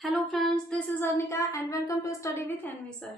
Hello friends, this is Arnika and welcome to study with NV sir.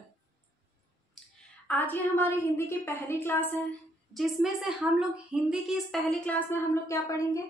आज ये हमारी हिंदी की पहली क्लास है, जिसमें से हम लोग हिंदी की इस पहली क्लास में हम लोग क्या पढ़ेंगे?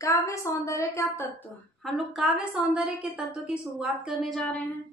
काव्य सौंदर्य का तत्व। हम लोग काव्य सौंदर्य के तत्व की शुरुआत करने जा रहे हैं,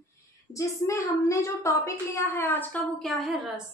जिसमें हमने जो टॉपिक लिया है आज का वो क्या है? रस।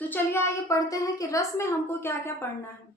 तो चलिए आइए पढ़ते हैं कि रस में हमको क्या क्या पढ़ना है।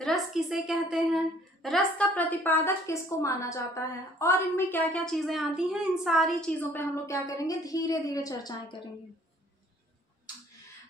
रस किसे कहते हैं, रस का प्रतिपादक किसको माना जाता है, और इनमें क्या क्या चीजें आती हैं, इन सारी चीजों पे हम लोग क्या करेंगे, धीरे धीरे चर्चाएं करेंगे।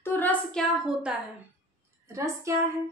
तो रस क्या होता है? रस क्या है?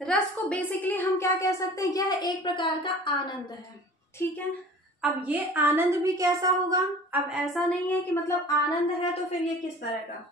रस को बेसिकली हम क्या कह सकते हैं, यह एक प्रकार का आनंद है। ठीक है, अब ये आनंद भी कैसा होगा? अब ऐसा नहीं है कि मतलब आनंद है तो फिर ये किस तरह का,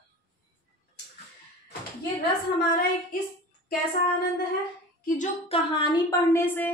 ये रस हमारा एक इस कैसा आनंद है कि जो कहानी पढ़ने से,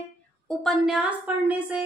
उपन्यास पढ़ने से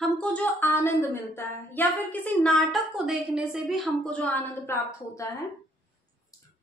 हमको जो आनंद मिलता है, या फिर किसी नाटक को देखने से भी हमको जो आनंद प्राप्त होता है,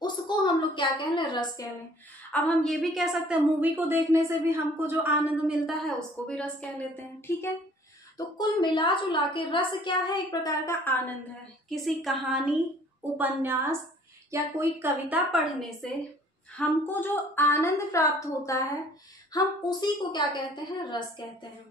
उसको हम लोग क्या कह लें? रस कह लें। अब हम ये भी कह सकते हैं मूवी को देखने से भी हमको जो आनंद मिलता है उसको भी रस कह लेते हैं। ठीक है, तो कुल मिला जुला के रस क्या है? एक प्रकार का आनंद है। किसी कहानी, उपन्यास या कोई कविता पढ़ने से हमको जो आनंद प्राप्त होता है, हम उसी को क्या कहते हैं? रस कहते हैं।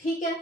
ठीक है,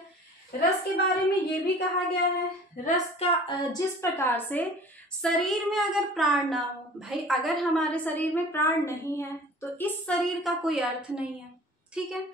रस के बारे में ये भी कहा गया है, रस का जिस प्रकार से शरीर में अगर प्राण ना हो, भाई अगर हमारे शरीर में प्राण नहीं है तो इस शरीर का कोई अर्थ नहीं है। ठीक है,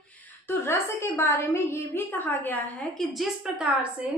तो रस के बारे में ये भी कहा गया है कि जिस प्रकार से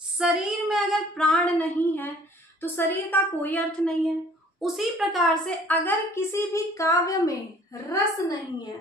शरीर में अगर प्राण नहीं है तो शरीर का कोई अर्थ नहीं है, उसी प्रकार से अगर किसी भी काव्य में रस नहीं है,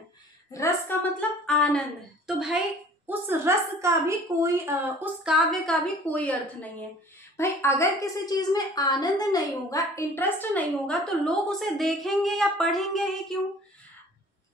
रस का मतलब आनंद, तो भाई उस रस का भी कोई उस काव्य का भी कोई अर्थ नहीं है। भाई अगर किसी चीज में आनंद नहीं होगा, इंटरेस्ट नहीं होगा, तो लोग उसे देखेंगे या पढ़ेंगे ही क्यों?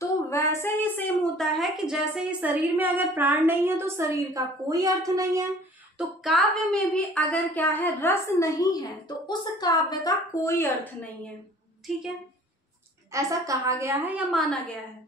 तो वैसे ही सेम होता है कि जैसे ही शरीर में अगर प्राण नहीं है तो शरीर का कोई अर्थ नहीं है, तो काव्य में भी अगर क्या है, रस नहीं है, तो उस काव्य का कोई अर्थ नहीं है। ठीक है, ऐसा कहा गया है या माना गया है।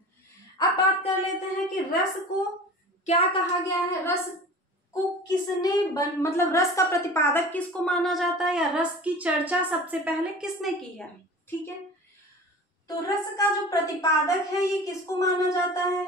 अब बात कर लेते हैं कि रस को क्या कहा गया है, रस को किसने मतलब रस का प्रतिपादक किसको माना जाता है, या रस की चर्चा सबसे पहले किसने की है। ठीक है, तो रस का जो प्रतिपादक है ये किसको माना जाता है,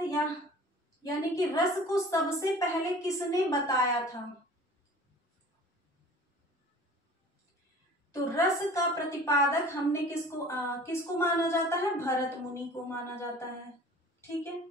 यानी कि रस को सबसे पहले किसने बताया था? तो रस का प्रतिपादक हमने किसको माना जाता है? भरत मुनि को माना जाता है। ठीक है,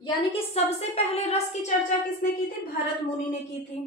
यानी कि सबसे पहले रस की चर्चा किसने की थी? भरत मुनि ने की थी।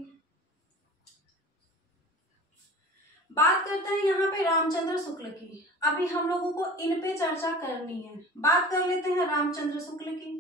बात करते हैं यहाँ पे रामचंद्र शुक्ल की। अभी हम लोगों को इन पे चर्चा करनी है। बात कर लेते हैं रामचंद्र शुक्ल की।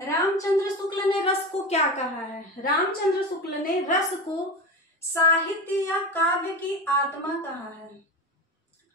रामचंद्र शुक्ल ने रस को क्या कहा है? रामचंद्र शुक्ल ने रस को साहित्य या काव्य की आत्मा कहा है।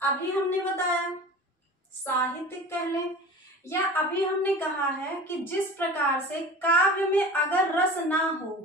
अभी हमने बताया साहित्य कह लें, या अभी हमने कहा है कि जिस प्रकार से काव्य में अगर रस ना हो,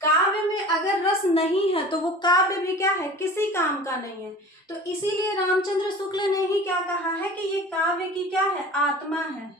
काव्य में अगर रस नहीं है तो वो काव्य भी क्या है, किसी काम का नहीं है। तो इसीलिए रामचंद्र शुक्ल ने ही क्या कहा है कि ये काव्य की क्या है, आत्मा है।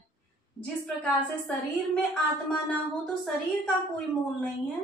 जिस प्रकार से शरीर में आत्मा ना हो तो शरीर का कोई मूल नहीं है,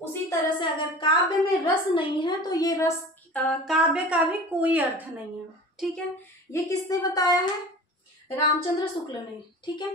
उसी तरह से अगर काव्य में रस नहीं है तो ये रस काव्य का भी कोई अर्थ नहीं है। ठीक है, ये किसने बताया है? रामचंद्र शुक्ल ने। ठीक है,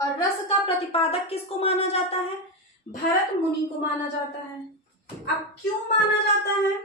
और रस का प्रतिपादक किसको माना जाता है? भरत मुनि को माना जाता है। अब क्यों माना जाता है?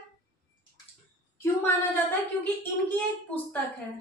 क्यों माना जाता है? क्योंकि इनकी एक पुस्तक है,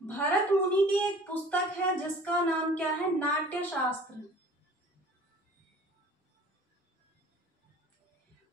भरत मुनि की एक पुस्तक है जिसका नाम क्या है? नाट्य शास्त्र।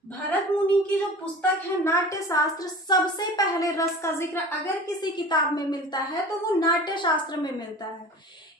भरत मुनि की जो पुस्तक है नाट्य शास्त्र, सबसे पहले रस का जिक्र अगर किसी किताब में मिलता है तो वो नाट्य शास्त्र में मिलता है।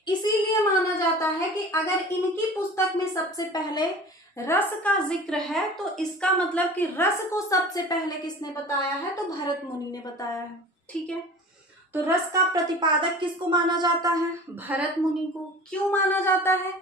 इसीलिए माना जाता है कि अगर इनकी पुस्तक में सबसे पहले रस का जिक्र है तो इसका मतलब कि रस को सबसे पहले किसने बताया है? तो भरत मुनि ने बताया है। ठीक है, तो रस का प्रतिपादक किसको माना जाता है? भरत मुनि को। क्यों माना जाता है?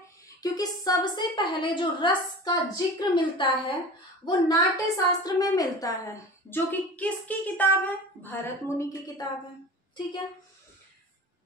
क्योंकि सबसे पहले जो रस का जिक्र मिलता है वो नाट्य शास्त्र में मिलता है, जो कि किसकी किताब है? भरत मुनि की किताब है। ठीक है,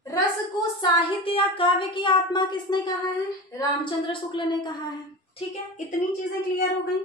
रस को साहित्य या काव्य की आत्मा किसने कहा है? रामचंद्र शुक्ल ने कहा है। ठीक है, इतनी चीजें क्लियर हो गई।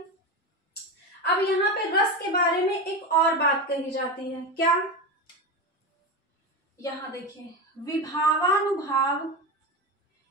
अब यहाँ पे रस के बारे में एक और बात कही जाती है, क्या? यहाँ देखिए, विभावानुभाव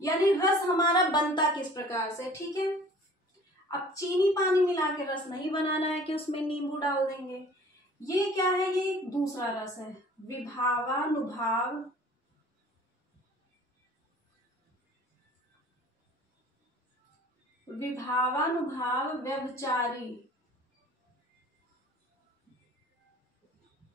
यानी रस हमारा बनता किस प्रकार से। ठीक है, अब चीनी पानी मिला के रस नहीं बनाना है कि उसमें नींबू डाल देंगे। ये क्या है? ये एक दूसरा रस है, विभावानुभाव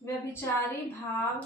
व्यभिचारी भाव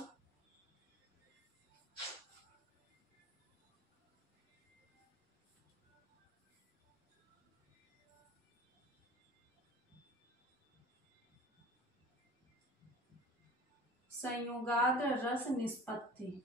संयोगाद्र रस निष्पत्ति।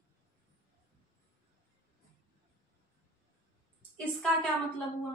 इसका क्या मतलब हुआ?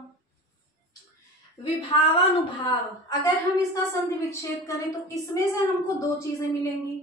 विभावानुभाव, अगर हम इसका संधि विच्छेद करें तो इसमें से हमको दो चीजें मिलेंगी।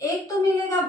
एक तो मिलेगा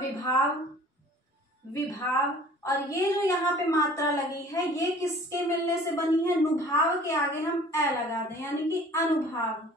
विभाव, और ये जो यहाँ पे मात्रा लगी है ये किसके मिलने से बनी है? नुभाव के आगे हम ए लगा दें, यानी कि अनुभाव।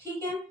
ठीक है,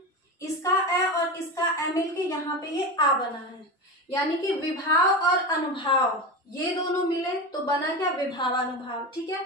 इसका ए और इसका ए मिलके यहाँ पे ये आ बना है, यानी कि विभाव और अनुभाव ये दोनों मिले तो बना क्या? विभावानुभाव। ठीक है,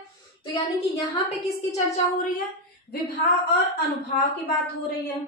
तो यानी कि यहाँ पे किसकी चर्चा हो रही है? विभाव और अनुभाव की बात हो रही है।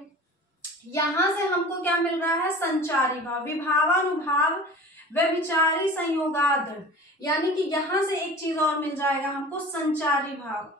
यहां से हमको क्या मिल रहा है? संचारी भाव, विभावानुभाव व्यभिचारी संयोगाद्र, यानी कि यहां से एक चीज और मिल जाएगा हमको, संचारी भाव।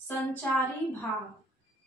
संचारी भाव।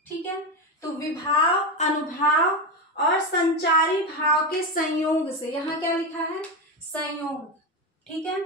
ठीक है, तो विभाव, अनुभाव और संचारी भाव के संयोग से, यहाँ क्या लिखा है? संयोग। ठीक है,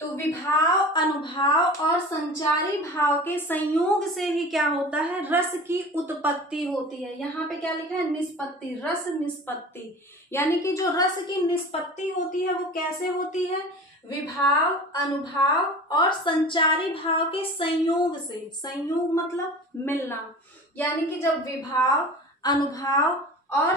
तो विभाव, अनुभाव और संचारी भाव के संयोग से ही क्या होता है? रस की उत्पत्ति होती है। यहाँ पे क्या लिखा है? निष्पत्ति, रस निष्पत्ति, यानी कि जो रस की निष्पत्ति होती है वो कैसे होती है? विभाव, अनुभाव और संचारी भाव के संयोग से। संयोग मतलब मिलना, यानी कि जब विभाव, अनुभाव और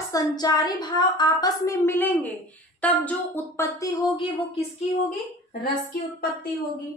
संचारी भाव आपस में मिलेंगे तब जो उत्पत्ति होगी वो किसकी होगी? रस की उत्पत्ति होगी।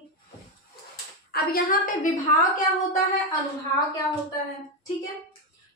अब यहाँ पे विभाव क्या होता है, अनुभाव क्या होता है? ठीक है,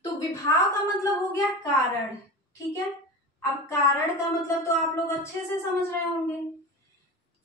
तो विभाव का मतलब हो गया कारण। ठीक है, अब कारण का मतलब तो आप लोग अच्छे से समझ रहे होंगे।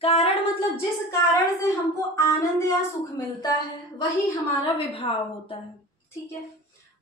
कारण मतलब जिस कारण से हमको आनंद या सुख मिलता है वही हमारा विभाव होता है। ठीक है,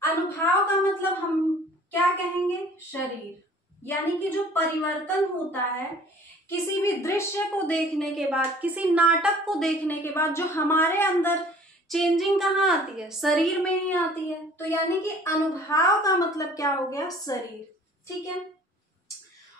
अनुभाव का मतलब हम क्या कहेंगे? शरीर, यानी कि जो परिवर्तन होता है किसी भी दृश्य को देखने के बाद, किसी नाटक को देखने के बाद जो हमारे अंदर चेंजिंग कहाँ आती है? शरीर में ही आती है। तो यानी कि अनुभाव का मतलब क्या हो गया? शरीर। ठीक है,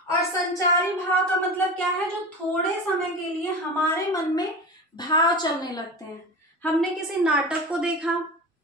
और संचारी भाव का मतलब क्या है? जो थोड़े समय के लिए हमारे मन में भाव चलने लगते हैं। हमने किसी नाटक को देखा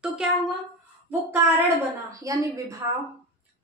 तो क्या हुआ? वो कारण बना, यानी विभाव।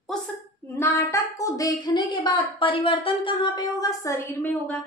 उस नाटक को देखने के बाद परिवर्तन कहाँ पे होगा? शरीर में होगा।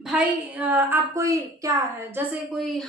भाई आप कोई क्या है, जैसे कोई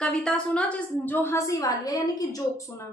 कविता सुना जो हंसी वाली है, यानी कि जोक सुना,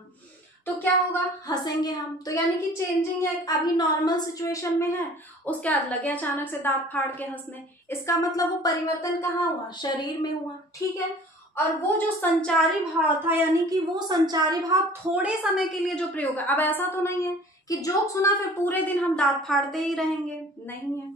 तो क्या होगा? हंसेंगे हम। तो यानी कि चेंजिंग है, अभी नॉर्मल सिचुएशन में है, उसके बाद लगे अचानक से दांत फाड़ के हंसने, इसका मतलब वो परिवर्तन कहाँ हुआ? शरीर में हुआ। ठीक है, और वो जो संचारी भाव था, यानी कि वो संचारी भाव थोड़े समय के लिए जो प्रयोग है। अब ऐसा तो नहीं है कि जोक सुना फिर पूरे दिन हम दांत फाड़ते ही रहेंगे, नहीं है।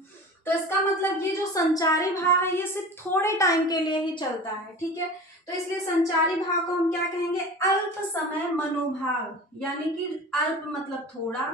तो इसका मतलब ये जो संचारी भाव है ये सिर्फ थोड़े टाइम के लिए ही चलता है। ठीक है, तो इसलिए संचारी भाव को हम क्या कहेंगे? अल्प समय मनोभाव, यानी कि अल्प मतलब थोड़ा,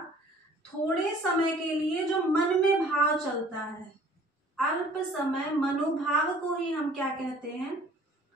थोड़े समय के लिए जो मन में भाव चलता है, अल्प समय मनोभाव को ही हम क्या कहते हैं?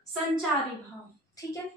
संचारी भाव। ठीक है,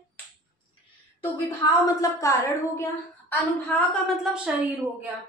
तो विभाव मतलब कारण हो गया, अनुभाव का मतलब शरीर हो गया,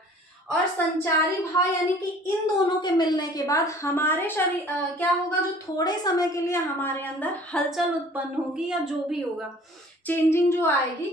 और संचारी भाव यानी कि इन दोनों के मिलने के बाद हमारे शरीर क्या होगा? जो थोड़े समय के लिए हमारे अंदर हलचल उत्पन्न होगी या जो भी होगा, चेंजिंग जो आएगी,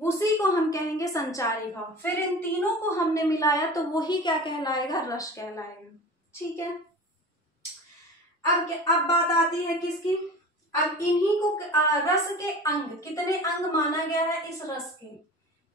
उसी को हम कहेंगे संचारी भाव। फिर इन तीनों को हमने मिलाया तो वही क्या कहलाएगा? रस कहलाएगा। ठीक है, अब बात आती है किसकी? अब इन्हीं को रस के अंग, कितने अंग माना गया है इस रस के?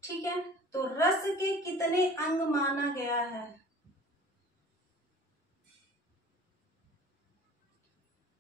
ठीक है, तो रस के कितने अंग माना गया है?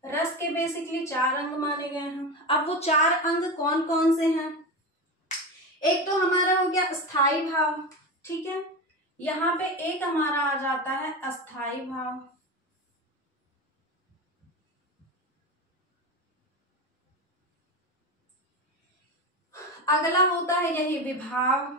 रस के बेसिकली 4 अंग माने गए हैं। अब वो 4 अंग कौन कौन से हैं? एक तो हमारा हो गया स्थाई भाव, ठीक है, यहाँ पे एक हमारा आ जाता है अस्थाई भाव। अगला होता है यही विभाव,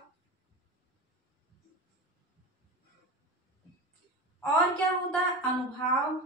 और क्या होता है अनुभाव,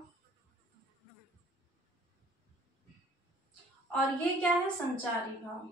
और ये क्या है संचारी भाव।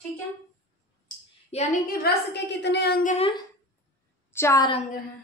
ठीक है, यानी कि रस के कितने अंग हैं? 4 अंग हैं।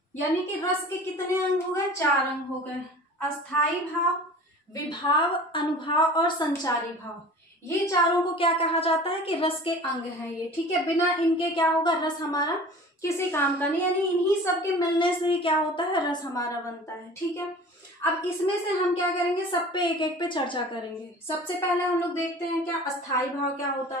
यानी कि रस के कितने अंग हो गए? 4 अंग हो गए। अस्थाई भाव, विभाव, अनुभाव और संचारी भाव, ये चारों को क्या कहा जाता है कि रस के अंग है ये। ठीक है, बिना इनके क्या होगा? रस हमारा किसी काम का नहीं, यानी इन्हीं सब के मिलने से ही क्या होता है? रस हमारा बनता है। ठीक है, अब इसमें से हम क्या करेंगे? सब पे एक एक पे चर्चा करेंगे। सबसे पहले हम लोग देखते हैं क्या अस्थाई भाव क्या होता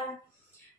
है।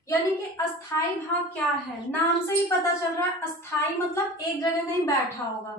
यानी कि अस्थाई भाव क्या है? नाम से ही पता चल रहा है, अस्थाई मतलब एक जगह कहीं बैठा होगा।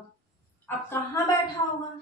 अब कहाँ बैठा होगा?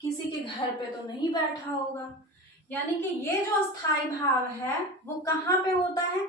किसी के घर पे तो नहीं बैठा होगा। यानी कि ये जो अस्थाई भाव है वो कहाँ पे होता है?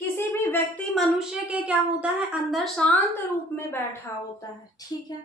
किसी भी व्यक्ति मनुष्य के क्या होता है? अंदर शांत रूप में बैठा होता है। ठीक है,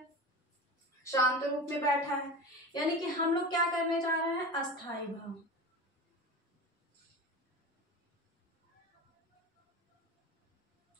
शांत रूप में बैठा है, यानी कि हम लोग क्या करने जा रहे हैं? अस्थाई भाव।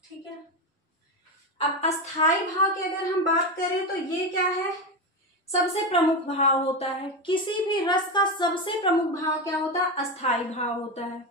ठीक है, अब अस्थाई भाव की अगर हम बात करें तो ये क्या है? सबसे प्रमुख भाव होता है। किसी भी रस का सबसे प्रमुख भाव क्या होता है? अस्थाई भाव होता है।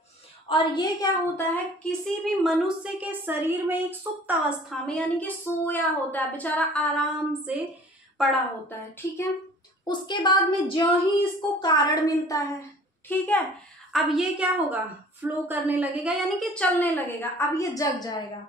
और ये क्या होता है? किसी भी मनुष्य के शरीर में एक सुप्त अवस्था में, यानी कि सोया होता है, बेचारा आराम से पड़ा होता है। ठीक है, उसके बाद में ज्यों ही इसको कारण मिलता है, ठीक है, अब ये क्या होगा? फ्लो करने लगेगा, यानी कि चलने लगेगा। अब ये जग जाएगा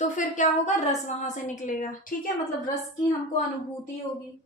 तो फिर क्या होगा? रस वहां से निकलेगा। ठीक है, मतलब रस की हमको अनुभूति होगी।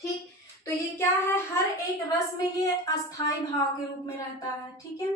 ठीक, तो ये क्या है? हर एक रस में ये अस्थाई भाव के रूप में रहता है। ठीक है,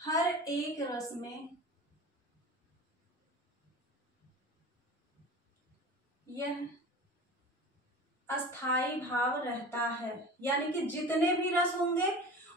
हर एक रस में यह अस्थाई भाव रहता है। यानी कि जितने भी रस होंगे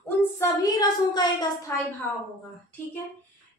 उन सभी रसों का एक अस्थाई भाव होगा। ठीक है,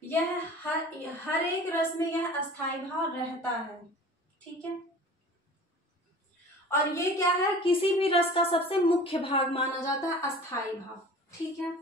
यह हर एक रस में यह अस्थाई भाव रहता है। ठीक है, और ये क्या है? किसी भी रस का सबसे मुख्य भाग माना जाता है अस्थाई भाव। ठीक है,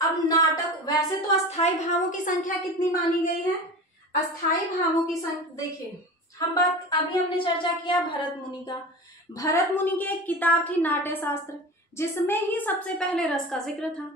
अब नाटक, वैसे तो अस्थाई भावों की संख्या कितनी मानी गई है? अस्थाई भावों की संख्या देखिए, हम बात अभी हमने चर्चा किया भरत मुनि का। भरत मुनि की एक किताब थी नाट्य शास्त्र, जिसमें ही सबसे पहले रस का जिक्र था।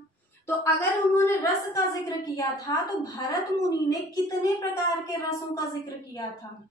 तो अगर उन्होंने रस का जिक्र किया था तो भरत मुनि ने कितने प्रकार के रसों का जिक्र किया था?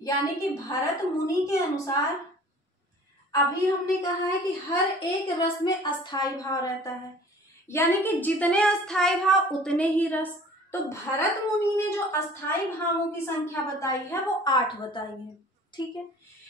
यानी कि भरत मुनि के अनुसार अभी हमने कहा है कि हर एक रस में अस्थाई भाव रहता है, यानी कि जितने अस्थाई भाव उतने ही रस। तो भरत मुनि ने जो अस्थाई भावों की संख्या बताई है वो 8 बताई है। ठीक है,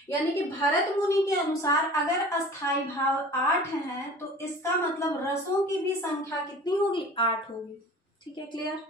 यानी कि भरत मुनि के अनुसार अगर अस्थाई भाव 8 हैं तो इसका मतलब रसों की भी संख्या कितनी होगी? 8 होगी। ठीक है, क्लियर?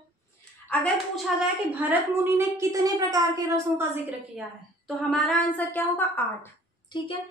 अगर पूछा जाए कि भरत मुनि ने कितने प्रकार के रसों का जिक्र किया है तो हमारा आंसर क्या होगा? 8। ठीक है,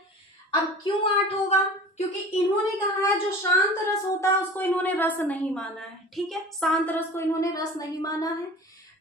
अब क्यों 8 होगा? क्योंकि इन्होंने कहा है जो शांत रस होता है उसको इन्होंने रस नहीं माना है। ठीक है, शांत रस को इन्होंने रस नहीं माना है,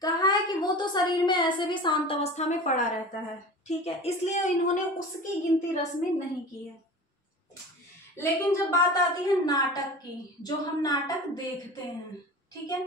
कहा है कि वो तो शरीर में ऐसे भी शांत अवस्था में पड़ा रहता है। ठीक है, इसलिए इन्होंने उसकी गिनती रस में नहीं की है। लेकिन जब बात आती है नाटक की, जो हम नाटक देखते हैं, ठीक है,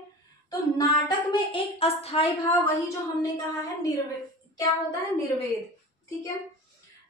तो नाटक में एक अस्थाई भाव, वही जो हमने कहा है निर्वेद, क्या होता है? निर्वेद। ठीक है,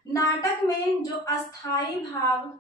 नाटक में जो अस्थाई भाव,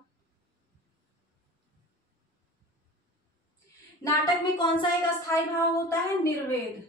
नाटक में कौन सा एक अस्थाई भाव होता है? निर्वेद।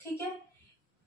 ठीक है,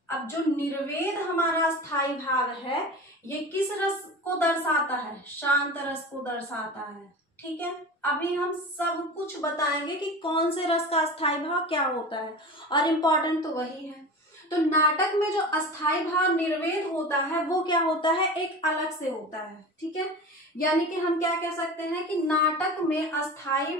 अब जो निर्वेद हमारा अस्थाई भाव है ये किस रस को दर्शाता है? शांत रस को दर्शाता है। ठीक है, अभी हम सब कुछ बताएंगे कि कौन से रस का अस्थाई भाव क्या होता है, और इम्पोर्टेंट तो वही है। तो नाटक में जो अस्थाई भाव निर्वेद होता है वो क्या होता है, एक अलग से होता है। ठीक है, यानी कि हम क्या कह सकते हैं कि नाटक में अस्थाई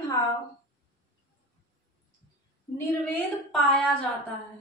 भाव निर्वेद पाया जाता है।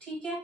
ठीक है,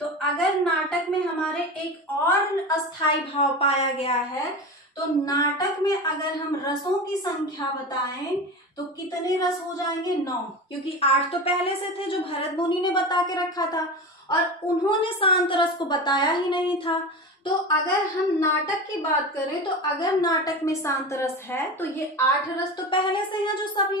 तो अगर नाटक में हमारे एक और अस्थाई भाव पाया गया है तो नाटक में अगर हम रसों की संख्या बताएं तो कितने रस हो जाएंगे, 9, क्योंकि 8 तो पहले से थे जो भरत मुनि ने बता के रखा था और उन्होंने शांत रस को बताया ही नहीं था। तो अगर हम नाटक की बात करें तो अगर नाटक में शांत रस है तो ये 8 रस तो पहले से हैं जो सभी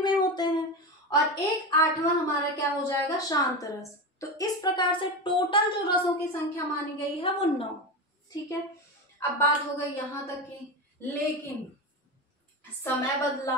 में होते हैं और एक 8वां हमारा क्या हो जाएगा, शांत रस। तो इस प्रकार से टोटल जो रसों की संख्या मानी गई है वो 9। ठीक है, अब बात हो गई यहां तक की, लेकिन समय बदला,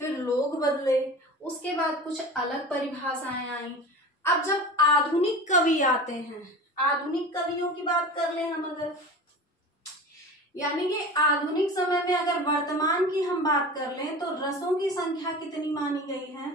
फिर लोग बदले, उसके बाद कुछ अलग परिभाषाएं आई। अब जब आधुनिक कवि आते हैं, आधुनिक कवियों की बात कर ले हम अगर, यानी कि आधुनिक समय में अगर वर्तमान की हम बात कर लें तो रसों की संख्या कितनी मानी गई है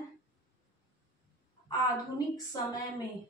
आधुनिक समय में।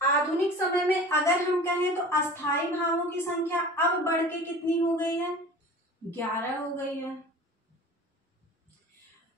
आधुनिक समय में अगर हम कहें तो अस्थाई भावों की संख्या अब बढ़ के कितनी हो गई है, 11 हो गई है।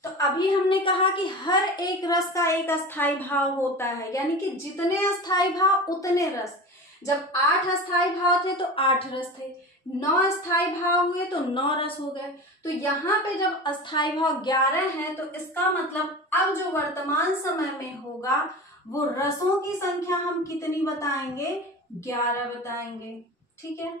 तो अभी हमने कहा कि हर एक रस का एक अस्थाई भाव होता है, यानी कि जितने अस्थाई भाव उतने रस। जब 8 अस्थाई भाव थे तो 8 रस थे, 9 अस्थाई भाव हुए तो 9 रस हो गए। तो यहाँ पे जब अस्थाई भाव 11 है तो इसका मतलब अब जो वर्तमान समय में होगा वो रसों की संख्या हम कितनी बताएंगे, 11 बताएंगे। ठीक है,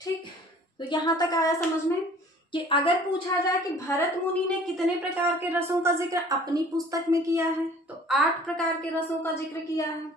ठीक, तो यहां तक आया समझ में कि अगर पूछा जाए कि भरत मुनि ने कितने प्रकार के रसों का जिक्र अपनी पुस्तक में किया है तो 8 प्रकार के रसों का जिक्र किया है।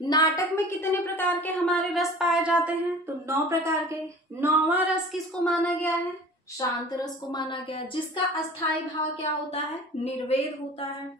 नाटक में कितने प्रकार के हमारे रस पाए जाते हैं तो 9 प्रकार के। 9वां रस किसको माना गया है, शांत रस को माना गया, जिसका अस्थाई भाव क्या होता है, निर्वेद होता है।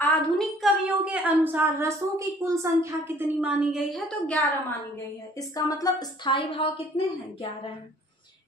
आधुनिक कवियों के अनुसार रसों की कुल संख्या कितनी मानी गई है तो 11 मानी गई है। इसका मतलब स्थायी भाव कितने हैं, 11 हैं।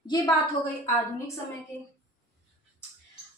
ये बात हो गई आधुनिक समय की।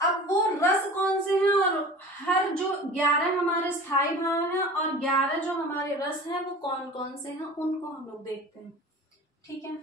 अब वो रस कौन से हैं और हर जो 11 हमारे स्थायी भाव हैं और 11 जो हमारे रस हैं वो कौन कौन से हैं उनको हम लोग देखते हैं। ठीक है,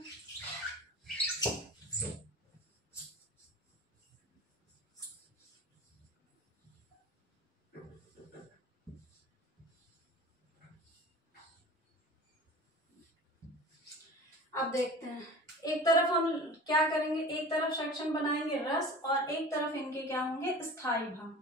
अब देखते हैं। एक तरफ हम क्या करेंगे, एक तरफ सेक्शन बनाएंगे रस और एक तरफ इनके क्या होंगे, स्थायी भाव।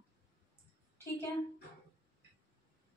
ठीक है,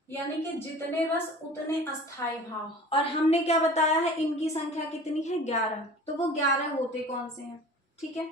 यानी कि जितने रस उतने अस्थाई भाव। और हमने क्या बताया है, इनकी संख्या कितनी है, 11। तो वो 11 होते कौन से हैं, ठीक है,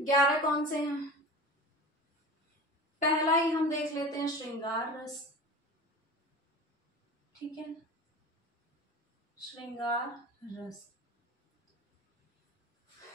11 कौन से हैं। पहला ही हम देख लेते हैं, श्रृंगार रस। ठीक है, श्रृंगार रस।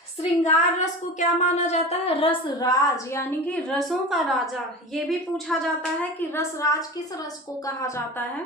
श्रृंगार रस को क्या माना जाता है, रस राज, यानी कि रसों का राजा। ये भी पूछा जाता है कि रस राज किस रस को कहा जाता है,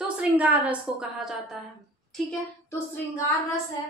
तो श्रृंगार रस को कहा जाता है। ठीक है, तो श्रृंगार रस है।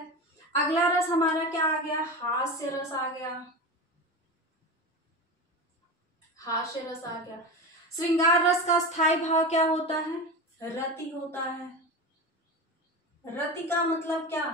अगला रस हमारा क्या आ गया, हास्य रस आ गया, हास्य रस आ गया। श्रृंगार रस का स्थायी भाव क्या होता है, रति होता है। रति का मतलब क्या,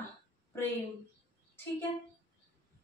प्रेम। ठीक है,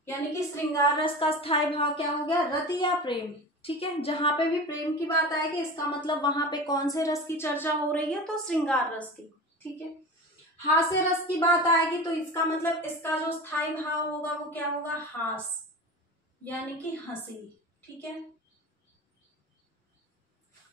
यानी कि श्रृंगार रस का स्थायी भाव क्या हो गया, रति या प्रेम। ठीक है, जहां पे भी प्रेम की बात आएगी इसका मतलब वहां पे कौन से रस की चर्चा हो रही है, तो श्रृंगार रस की। ठीक है, हास्य रस की बात आएगी तो इसका मतलब इसका जो स्थायी भाव होगा वो क्या होगा, हास, यानी कि हंसी। ठीक है,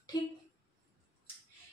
ठीक,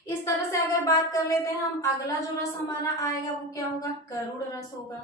इस तरह से अगर बात कर लेते हैं हम, अगला जो रस हमारा आएगा वो क्या होगा, करुण रस होगा।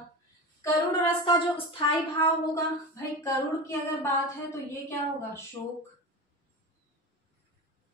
करुण रस का जो स्थायी भाव होगा, भाई करुण की अगर बात है तो ये क्या होगा, शोक।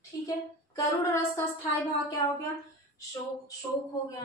ठीक है, करुण रस का स्थायी भाव क्या हो गया, शोक, शोक हो गया।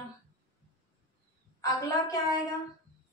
अगला क्या आएगा,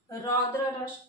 रौद्र रस।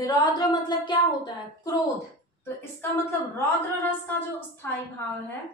रौद्र मतलब क्या होता है, क्रोध। तो इसका मतलब रौद्र रस का जो स्थायी भाव है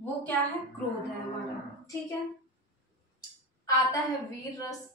वो क्या है, क्रोध है हमारा। ठीक है, आता है वीर रस।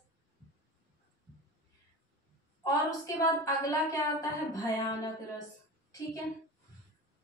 और उसके बाद अगला क्या आता है, भयानक रस। ठीक है,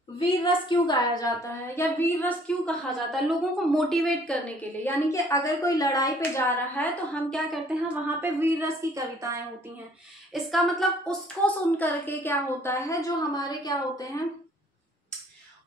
वीर रस क्यों गाया जाता है या वीर रस क्यों कहा जाता है? लोगों को मोटिवेट करने के लिए, यानी कि अगर कोई लड़ाई पे जा रहा है तो हम क्या करते हैं, वहां पे वीर रस की कविताएं होती हैं। इसका मतलब उसको सुन करके क्या होता है, जो हमारे क्या होते हैं,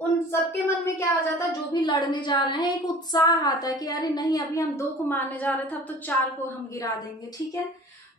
उन सबके मन में क्या आ जाता है, जो भी लड़ने जा रहे हैं एक उत्साह आता है कि अरे नहीं, अभी हम 2 को मारने जा रहे थे, अब तो 4 को हम गिरा देंगे। ठीक है,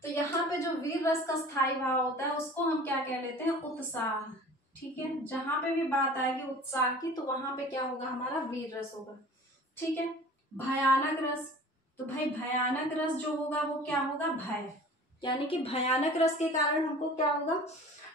तो यहाँ पे जो वीर रस का स्थायी भाव होता है उसको हम क्या कह लेते हैं, उत्साह। ठीक है, जहां पे भी बात आएगी उत्साह की तो वहां पे क्या होगा, हमारा वीर रस होगा। ठीक है, भयानक रस, तो भाई भयानक रस जो होगा वो क्या होगा, भय, यानी कि भयानक रस के कारण हमको क्या होगा,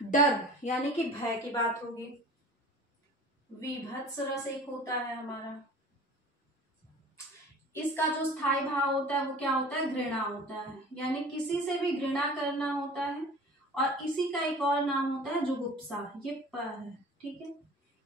डर यानी कि भय की बात होगी। विभत्स रस एक होता है हमारा, इसका जो स्थायी भाव होता है वो क्या होता है, घृणा होता है, यानी किसी से भी घृणा करना होता है। और इसी का एक और नाम होता है जुगुप्सा, ये प है। ठीक है,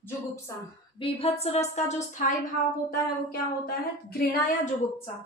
जुगुप्सा। विभत्स रस का जो स्थायी भाव होता है वो क्या होता है, घृणा या जुगुप्सा।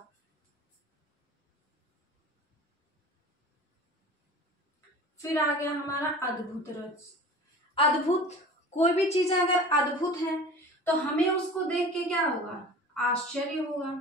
फिर आ गया हमारा अद्भुत रस। अद्भुत, कोई भी चीज अगर अद्भुत है तो हमें उसको देख के क्या होगा, आश्चर्य होगा।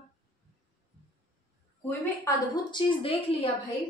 कोई भी अद्भुत चीज देख लिया भाई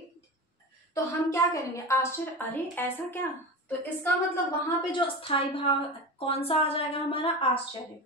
तो हम क्या करेंगे, आश्चर्य, अरे ऐसा क्या। तो इसका मतलब वहां पे जो स्थायी भाव कौन सा आ जाएगा, हमारा आश्चर्य।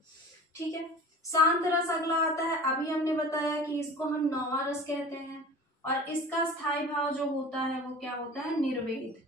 ठीक है, शांत रस अगला आता है। अभी हमने बताया कि इसको हम 9वां रस कहते हैं और इसका स्थायी भाव जो होता है वो क्या होता है, निर्वेद।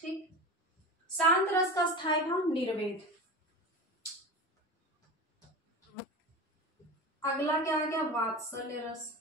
ठीक, शांत रस का स्थायी भाव निर्वेद। अगला क्या आ गया, वात्सल्य रस।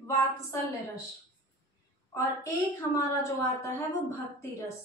वात्सल्य रस। और एक हमारा जो आता है वो भक्ति रस।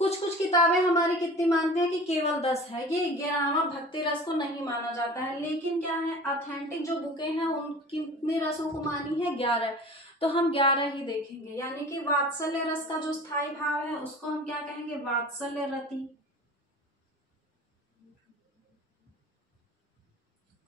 कुछ कुछ किताबें हमारी कितनी मानते हैं कि केवल 10 है, ये 11वां भक्ति रस को नहीं माना जाता है। लेकिन क्या है, ऑथेंटिक जो बुकें हैं उन कितने रसों को मानी है, 11। तो हम 11 ही देखेंगे। यानी कि वात्सल्य रस का जो स्थायी भाव है उसको हम क्या कहेंगे, वात्सल्य रति।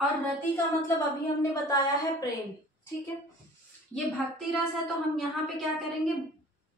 और रति का मतलब अभी हमने बताया है प्रेम। ठीक है, ये भक्ति रस है तो हम यहाँ पे क्या करेंगे,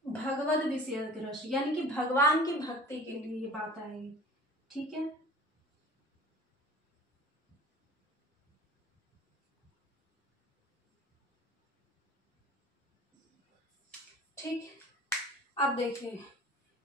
भगवद विषयक रस, यानी कि भगवान की भक्ति के लिए ये बात आएगी। ठीक है, ठीक। अब देखिए,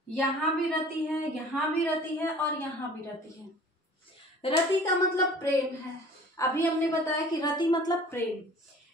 यहां भी रति है, यहां भी रति है और यहां भी रति है। रति का मतलब प्रेम है। अभी हमने बताया कि रति मतलब प्रेम।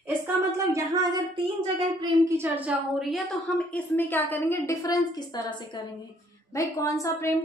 इसका मतलब यहाँ अगर 3 जगह प्रेम की चर्चा हो रही है तो हम इसमें क्या करेंगे, डिफरेंस किस तरह से करेंगे, भाई कौन सा प्रेम,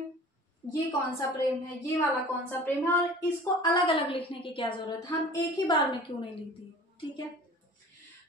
ये कौन सा प्रेम है, ये वाला कौन सा प्रेम है, और इसको अलग अलग लिखने की क्या जरूरत है, हम एक ही बार में क्यों नहीं लिखते। ठीक है,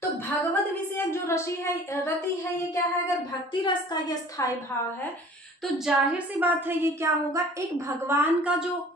तो भगवत विषयक जो रति है ये क्या है, अगर भक्ति रस का ये स्थायी भाव है तो जाहिर सी बात है ये क्या होगा, एक भगवान का जो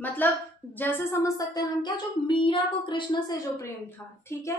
मतलब जैसे समझ सकते हैं हम क्या, जो मीरा को कृष्ण से जो प्रेम था, ठीक है,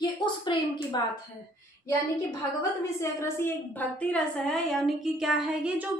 ये उस प्रेम की बात है। यानी कि भगवत विषयक रस एक भक्ति रस है, यानी कि क्या है, ये जो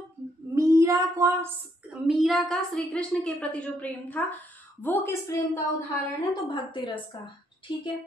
मीरा का श्री कृष्ण के प्रति जो प्रेम था वो किस प्रेम का उदाहरण है, तो भक्ति रस का। ठीक है,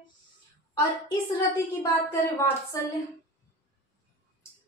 और इस रति की बात करें वात्सल्य,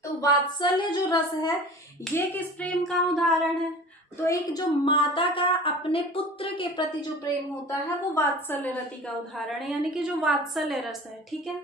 तो वात्सल्य जो रस है ये किस प्रेम का उदाहरण है, तो एक जो माता का अपने पुत्र के प्रति जो प्रेम होता है वो वात्सल्य रति का उदाहरण है, यानी कि जो वात्सल्य रस है। ठीक है,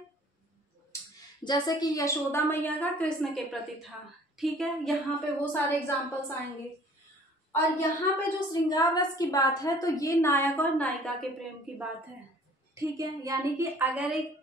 जैसे कि यशोदा मैया का कृष्ण के प्रति था। ठीक है, यहाँ पे वो सारे एग्जाम्पल्स आएंगे। और यहाँ पे जो श्रृंगार रस की बात है तो ये नायक और नायिका के प्रेम की बात है। ठीक है, यानी कि अगर एक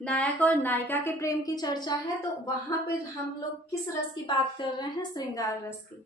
नायक और नायिका के प्रेम की चर्चा है तो वहां पे हम लोग किस रस की बात कर रहे हैं, श्रृंगार रस की।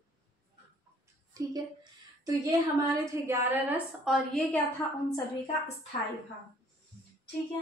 ठीक है, तो ये हमारे थे 11 रस और ये क्या था, उन सभी का स्थायी भाव। ठीक है,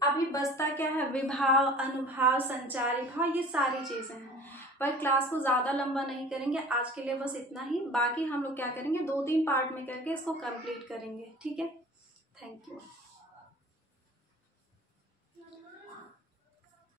अभी बचता क्या है, विभाव, अनुभाव, संचारी भाव, ये सारी चीजें हैं। पर क्लास को ज्यादा लंबा नहीं करेंगे, आज के लिए बस इतना ही। बाकी हम लोग क्या करेंगे, 2-3 पार्ट में करके इसको कंप्लीट करेंगे। ठीक है, थैंक यू।